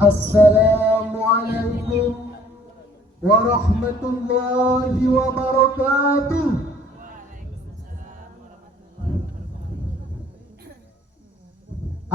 Assalamualaikum warahmatullahi wabarakatuh.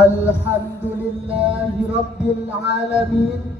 Alhamdulillahi rabbil alamin.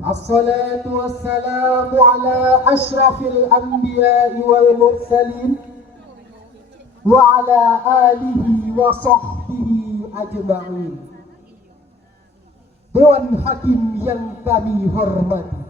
Assalatu wassalamu ala ashrafil anbiya'i wal mursalin wa ala alihi wa sahbihi ajma'in. Dewan Hakim yang kami hormati,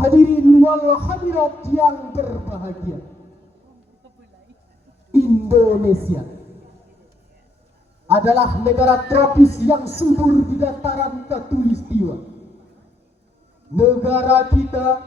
hadirin wal hadirat yang berbahagia, Indonesia adalah negara tropis yang subur di dataran khatulistiwa. Negara kita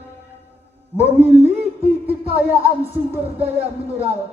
memiliki kekayaan sumber daya mineral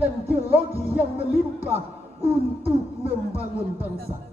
dan geologi yang melimpah untuk membangun bangsa.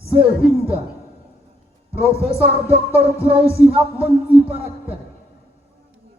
Sehingga Profesor Dr. Quraish Shihab mengibaratkan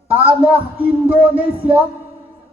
tanah Indonesia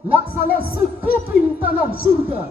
laksana sekeping tanah surga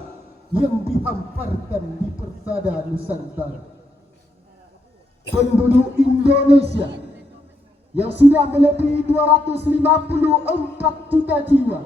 yang dihamparkan di persada Nusantara. Penduduk Indonesia yang sudah melebihi 254 juta jiwa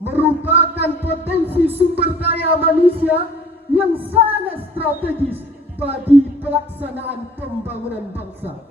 merupakan potensi sumber daya manusia yang sangat strategis bagi pelaksanaan pembangunan bangsa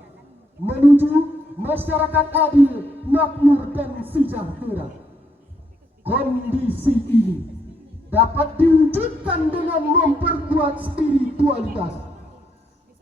menuju masyarakat adil, makmur dan sejahtera. Kondisi ini dapat diwujudkan dengan memperkuat spiritualitas.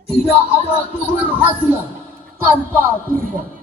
Tidak ada keberhasilan tanpa keringat.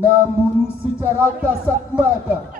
Namun secara kasat mata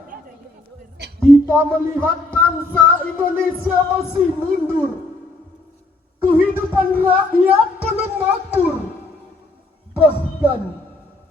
kita melihat bangsa Indonesia masih mundur. Kehidupan rakyat belum makmur. Bahkan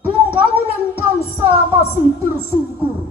pembangunan bangsa masih tersungkur.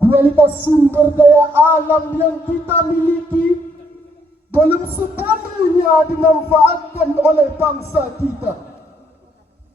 Kualitas sumber daya alam yang kita miliki belum sepenuhnya dimanfaatkan oleh bangsa kita.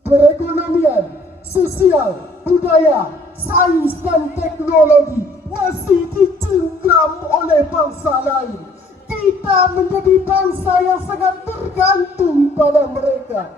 Perekonomian, sosial, budaya, sains dan teknologi masih dicengkram oleh bangsa lain. Kita menjadi bangsa yang sangat tergantung pada mereka.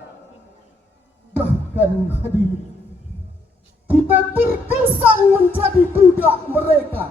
Bahkan hadirin, kita terkesan menjadi budak mereka.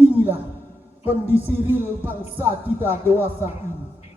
Inilah kondisi real bangsa kita dewasa ini.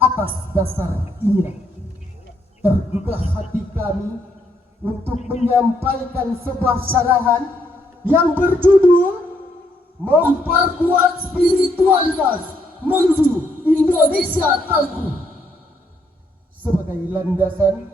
Atas dasar inilah tergugah hati kami untuk menyampaikan sebuah syarahan yang berjudul Memperkuat Spiritualitas Menuju Indonesia Tangguh. Sebagai landasan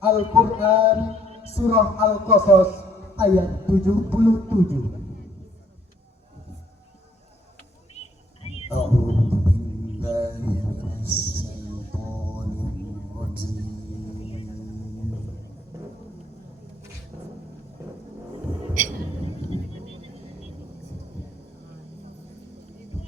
Al-Quran Surah Al-Qasas ayat 77.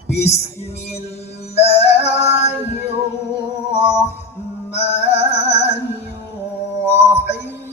Bismillahirrahmanirrahim.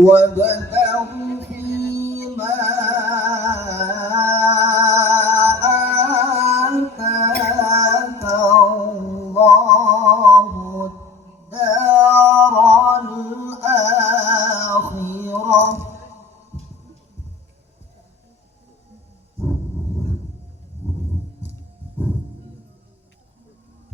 وَابْتَغِ فِيمَا آتَاكَ اللَّهُ الدَّارَ الْآخِرَةَ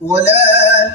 وَلَا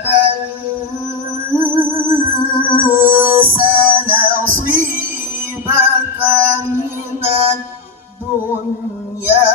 تَنْسَ نَصِيبَكَ مِنَ الدُّنْيَا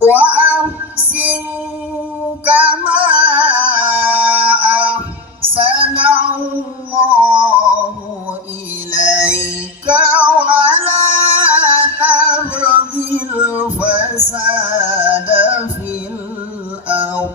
وَأَحْسِنْ كَمَا أَحْسَنَ اللَّهُ إِلَيْكَ وَلَا تَبْغِ الْفَسَادَ فِي الْأَرْضِ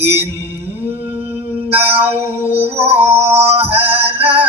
إِنَّ الله لا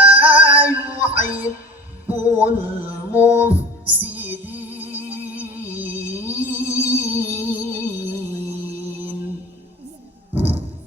يحب المفسدين.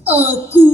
Aku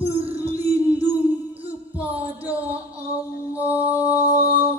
berlindung kepada Allah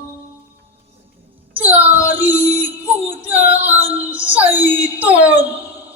dari godaan syaitan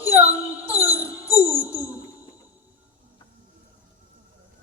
yang terkutuk.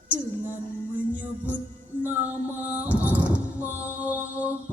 Dengan menyebut nama Allah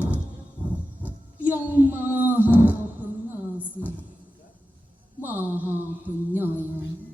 yang Maha Pengasih, Maha Penyayang.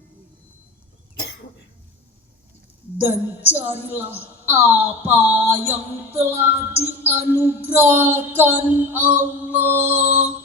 Dan carilah apa yang telah dianugerahkan Allah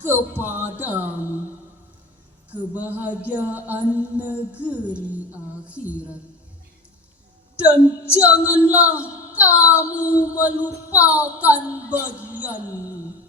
kepadamu, kebahagiaan negeri akhirat. Dan janganlah kamu melupakan bagianmu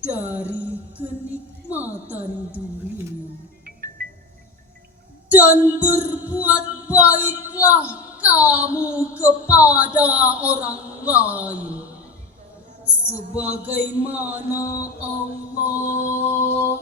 dari kenikmatan dunia. Dan berbuat baiklah kamu kepada orang lain, sebagaimana Allah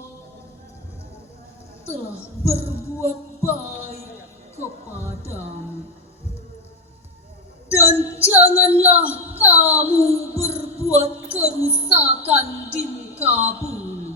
telah berbuat baik kepadamu. Dan janganlah kamu berbuat kerusakan di muka bumi.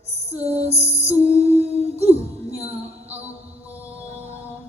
Sesungguhnya Allah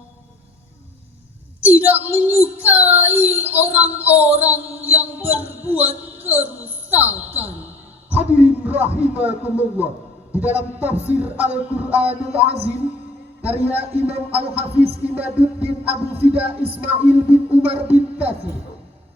tidak menyukai orang-orang yang berbuat kerusakan. Hadirin rahimakumullah, di dalam tafsir Al-Quranul Azim karya Imam Al-Hafiz Imaduddin Abu Fida Ismail bin Umar bin Katsir,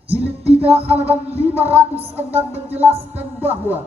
jilid 3 halaman 506 menjelaskan bahwa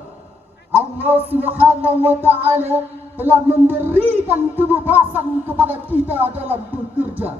Allah Subhanahu wa Ta'ala telah memberikan kebebasan kepada kita dalam bekerja,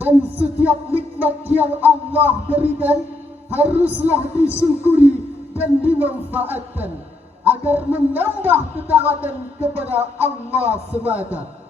dan setiap nikmat yang Allah berikan haruslah disyukuri dan dimanfaatkan agar menambah ketaatan kepada Allah semata.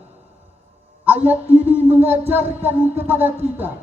Ayat ini mengajarkan kepada kita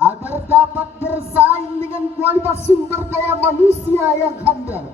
agar dapat bersaing dengan kualitas sumber daya manusia yang handal,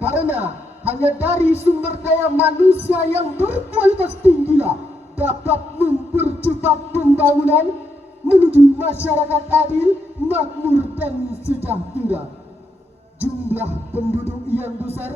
karena hanya dari sumber daya manusia yang berkualitas tinggilah dapat mempercepat pembangunan menuju masyarakat adil, makmur dan sejahtera. Jumlah penduduk yang besar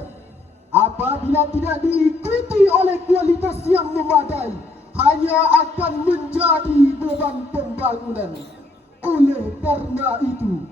apabila tidak diikuti oleh kualitas yang memadai hanya akan menjadi beban pembangunan. Oleh karena itu,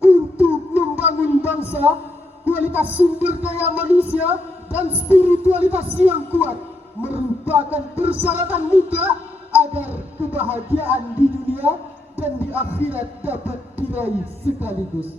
untuk membangun bangsa, kualitas sumber daya manusia dan spiritualitas yang kuat merupakan persyaratan mutlak agar kebahagiaan di dunia dan di akhirat dapat diraih sekaligus.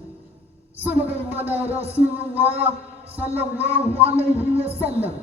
Sebagaimana Rasulullah Sallallahu Alaihi Wasallam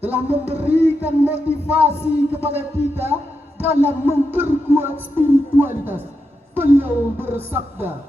telah memberikan motivasi kepada kita dalam memperkuat spiritualitas. Beliau bersabda,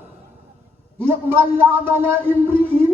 "Ya'mal amala imri'in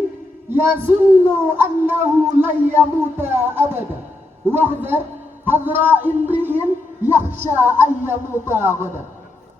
yazunnu annahu la yamuta abada, wahdar hadra imri'in yakhsha an yamuta abada."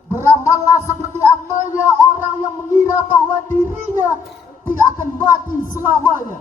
Beramallah seperti amalnya orang yang mengira bahwa dirinya tidak akan mati selamanya,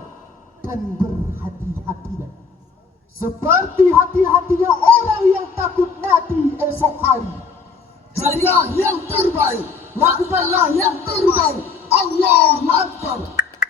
dan berhati-hatilah seperti hati-hatinya orang yang takut mati esok hari. Jadilah yang terbaik, lakukanlah yang terbaik. Allahu Akbar.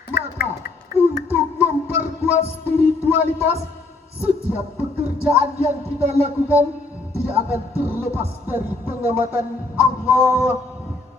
Maka untuk memperkuat spiritualitas, setiap pekerjaan yang kita lakukan tidak akan terlepas dari pengamatan Allah,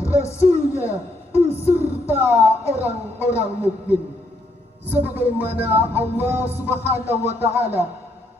Rasulnya, beserta orang-orang mukmin. Sebagaimana Allah Subhanahu wa Ta'ala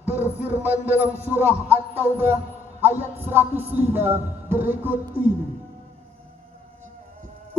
berfirman dalam surah At-Taubah ayat 105 berikut ini,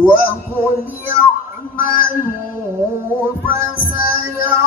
وَقُلْ يَعْمَلُوا فَسَيَرَى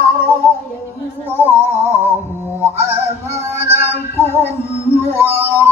اللَّهُ عَمَلَكُمْ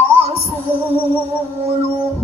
وَرَسُولُهُ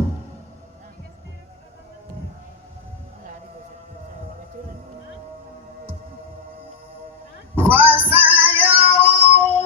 فَسَيَرَى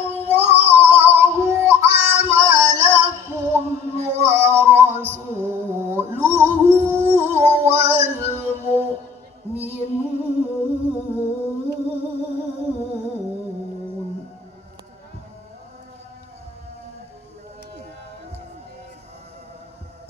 اللَّهُ عَمَلَكُمْ وَرَسُولُهُ ورسوله والمؤمنون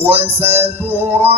وستردون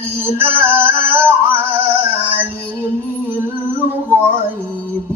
إلى عالم الغيب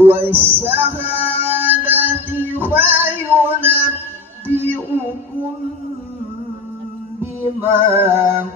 والشهادة فينبئكم بما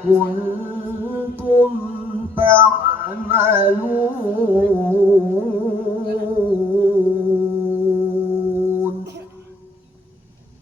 كنتم تعملون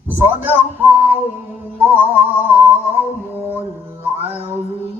صدق الله العظيم.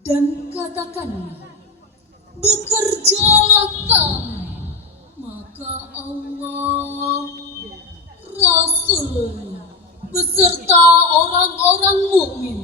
Dan katakanlah, bekerjalah kamu, maka Allah, Rasul beserta orang-orang mukmin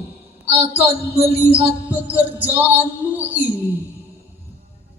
akan melihat pekerjaanmu ini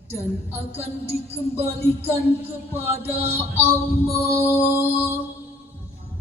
dan akan dikembalikan kepada Allah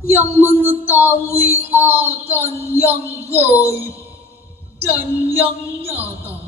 yang mengetahui akan yang gaib dan yang nyata.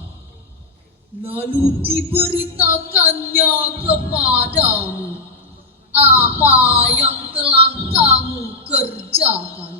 Lalu diberitakannya kepadamu apa yang telah kamu kerjakan.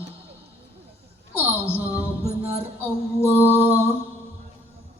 Maha benar Allah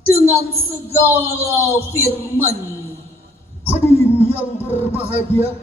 dengan segala firman-Nya. Hadirin yang berbahagia,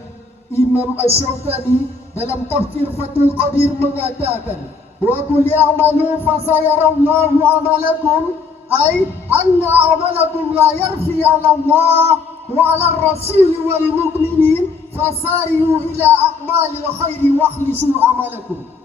Imam Asy-Syaukani dalam tafsir Fathul Qadir mengatakan, wa qul ya'malu fasayarallahu amalakum, ay anna amalakum la yarfi 'ala Allah wa 'ala ar-rasul wal mu'minin fasari'u ila a'malil khairi wa akhlisu amalakum.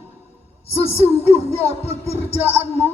Sesungguhnya pekerjaanmu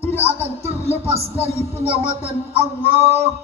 tidak akan terlepas dari pengamatan Allah,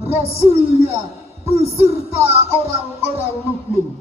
Rasulnya, beserta orang-orang mukmin.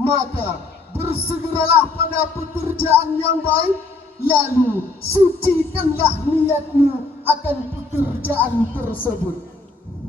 Maka bersegeralah pada pekerjaan yang baik, lalu sucikanlah niatmu akan pekerjaan tersebut.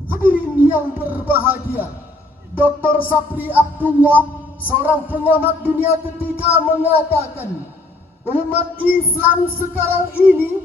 Hadirin yang berbahagia, Dr. Sapri Abdullah, seorang pengamat dunia ketiga, mengatakan, umat Islam sekarang ini,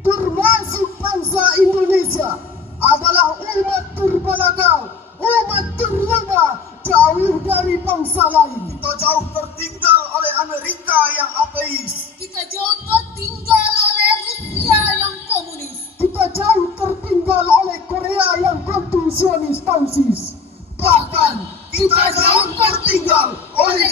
termasuk bangsa Indonesia, adalah umat terbelakang, umat terlemah, jauh dari bangsa lain. Kita jauh tertinggal oleh Amerika yang ateis. Kita jauh tertinggal oleh Rusia yang komunis. Kita jauh tertinggal oleh Korea yang konfusionis tausis. Bahkan kita jauh tertinggal oleh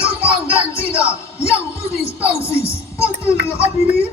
Jepang dan Cina yang Buddhis tausis. Betul hadirin,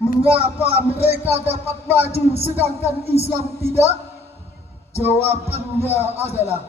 mengapa mereka dapat maju sedangkan Islam tidak? Jawabannya adalah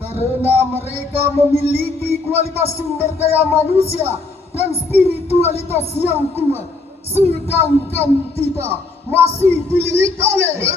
karena mereka memiliki kualitas sumber daya manusia dan spiritualitas yang kuat, sedangkan kita masih dililit oleh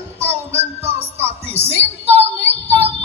mental statis, Mental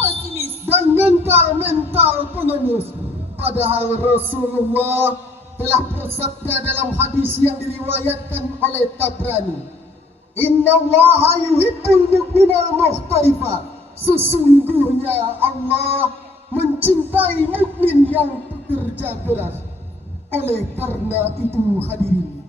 pesimis. dan mental pengemis. Padahal Rasulullah telah bersabda dalam hadis yang diriwayatkan oleh Tabrani, Inna Allaha yuhibbul mu'minal muhtarifa. Sesungguhnya Allah mencintai mukmin yang bekerja keras. Oleh karena itu hadirin,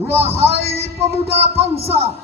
wahai pemuda bangsa,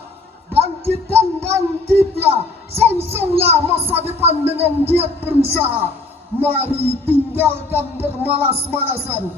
bangkit dan bangkitlah, songsonglah masa depan dengan giat berusaha. Mari tinggalkan bermalas-malasan,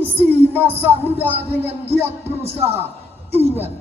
isi masa muda dengan giat berusaha. Ingat,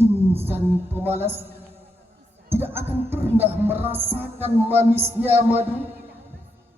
insan pemalas tidak akan pernah merasakan manisnya madu,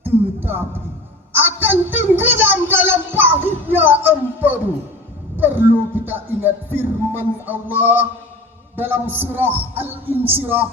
tetapi akan tenggelam dalam pahitnya empedu. Perlu kita ingat firman Allah dalam surah Al-Insyirah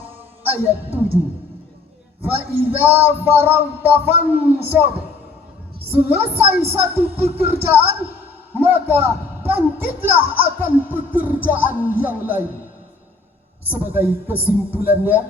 ayat 7. Fa'idha faragta fansab. Selesai satu pekerjaan, maka bangkitlah akan pekerjaan yang lain. Sebagai kesimpulannya,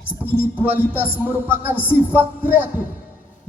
spiritualitas merupakan sifat kreatif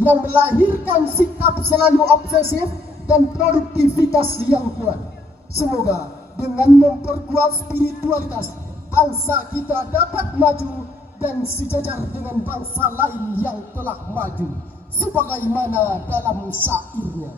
yang melahirkan sikap selalu obsesif dan produktivitas yang kuat. Semoga dengan memperkuat spiritualitas bangsa kita dapat maju dan sejajar dengan bangsa lain yang telah maju, sebagaimana dalam syairnya.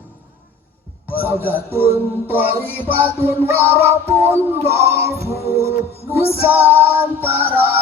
Bagatun thoribatun warapun ghafur Nusantara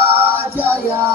Jaya.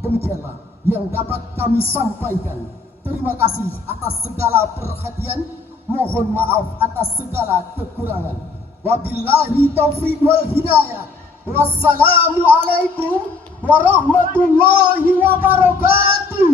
Demikianlah yang dapat kami sampaikan. Terima kasih atas segala perhatian. Mohon maaf atas segala kekurangan. Wabillahi taufiq wal hidayah. Wassalamualaikum warahmatullahi wabarakatuh.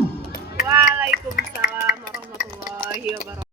Waalaikumsalam warahmatullahi wabarakatuh.